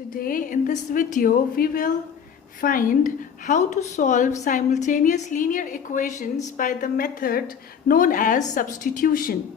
Today in this video we will find how to solve simultaneous linear equations by the method known as substitution.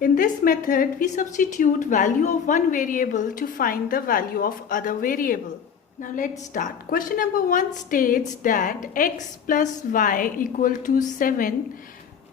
In this method we substitute value of one variable to find the value of other variable. Now let's start. Question number 1 states that x plus y equal to 7.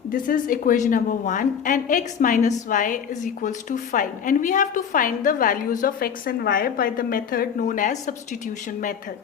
This is equation number 1, and x minus y is equals to 5, and we have to find the values of x and y by the method known as substitution method.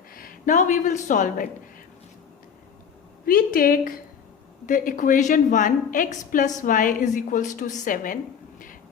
Now we will solve it. We take the equation 1, x plus y is equals to 7,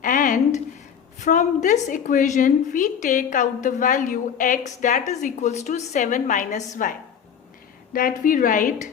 and from this equation we take out the value x, that is equals to 7 minus y. That we write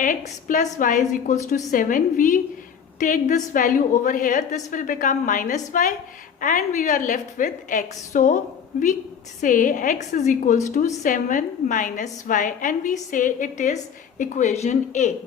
x plus y is equals to 7. We take this value over here, this will become minus y, and we are left with x. So we say x is equals to 7 minus y, and we say it is equation A.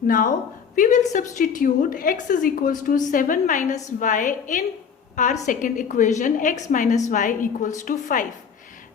Now we will substitute x is equals to 7 minus y in our second equation, x minus y equals to 5.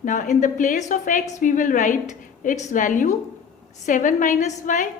Now in the place of x we will write its value 7 minus y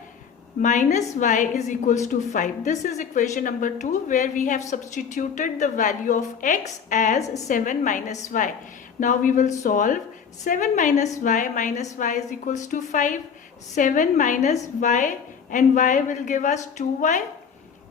is equals to 5. This is equation number 2, where we have substituted the value of x as 7 minus y. Now we will solve. 7 minus y is equals to 5. 7 minus y, and y will give us 2y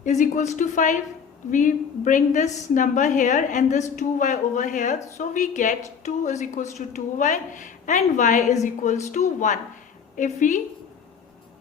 is equals to 5. We bring this number here and this 2y over here. So we get 2 is equals to 2y and y is equals to 1. If we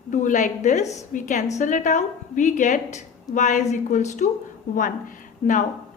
do like this, we cancel it out, we get y is equals to 1. Now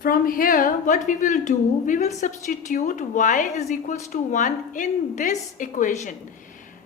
from here what we will do, we will substitute y is equals to 1 in this equation.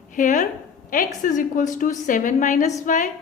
Here x is equals to 7 minus y,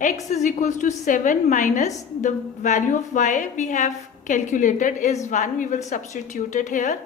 x is equals to 7 minus the value of y we have calculated is 1. We will substitute it here.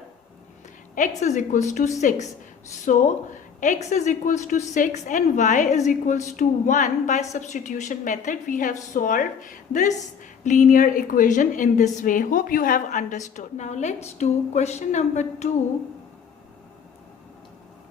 X is equals to 6. So x is equals to 6 and y is equals to 1. By substitution method we have solved this linear equation in this way. Hope you have understood. Now let's do question number 2.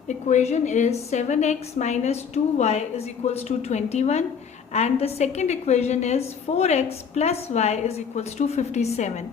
Equation is 7x minus 2y is equals to 21, and the second equation is 4x plus y is equals to 57.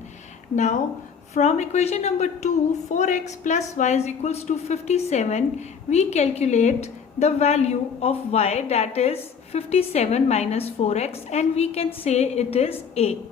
Now from equation number 2, 4x plus y is equals to 57, we calculate the value of y, that is 57 minus 4x, and we can say it is A.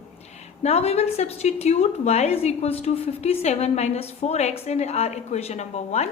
Now we will substitute y is equals to 57 minus 4x in our equation number 1.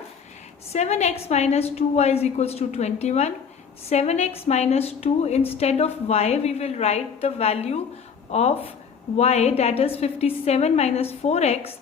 7x minus 2y is equals to 21. 7x minus 2, instead of y we will write the value of y, that is 57 minus 4x,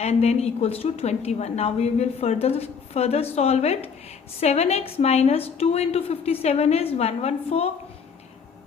and then equals to 21. Now we will further solve it. 7x minus 2 into 57 is 114.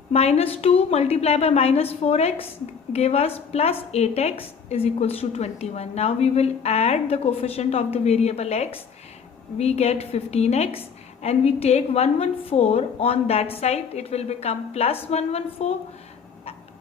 Minus 2 multiplied by minus 4x gave us plus 8x is equals to 21. Now we will add the coefficient of the variable x. We get 15x, and we take 114 on that side, it will become plus 114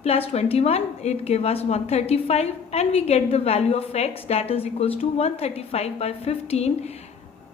plus 21, it gave us 135, and we get the value of x, that is equals to 135 by 15,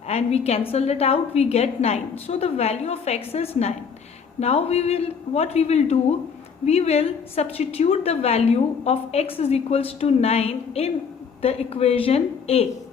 and we cancel it out, we get 9. So the value of x is 9. Now what we will do, we will substitute the value of x is equals to 9 in the equation A.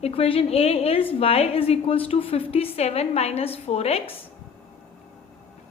Equation A is y is equals to 57 minus 4x.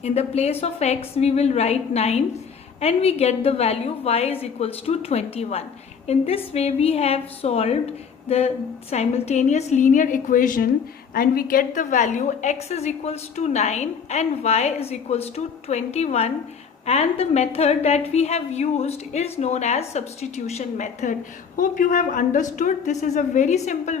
In the place of x we will write 9, and we get the value y is equals to 21. In this way we have solved the simultaneous linear equation, and we get the value x is equals to 9 and y is equals to 21, and the method that we have used is known as substitution method. Hope you have understood. This is a very simple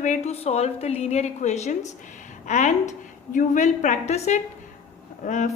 way to solve the linear equations, and you will practice it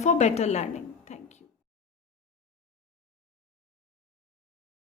for better learning.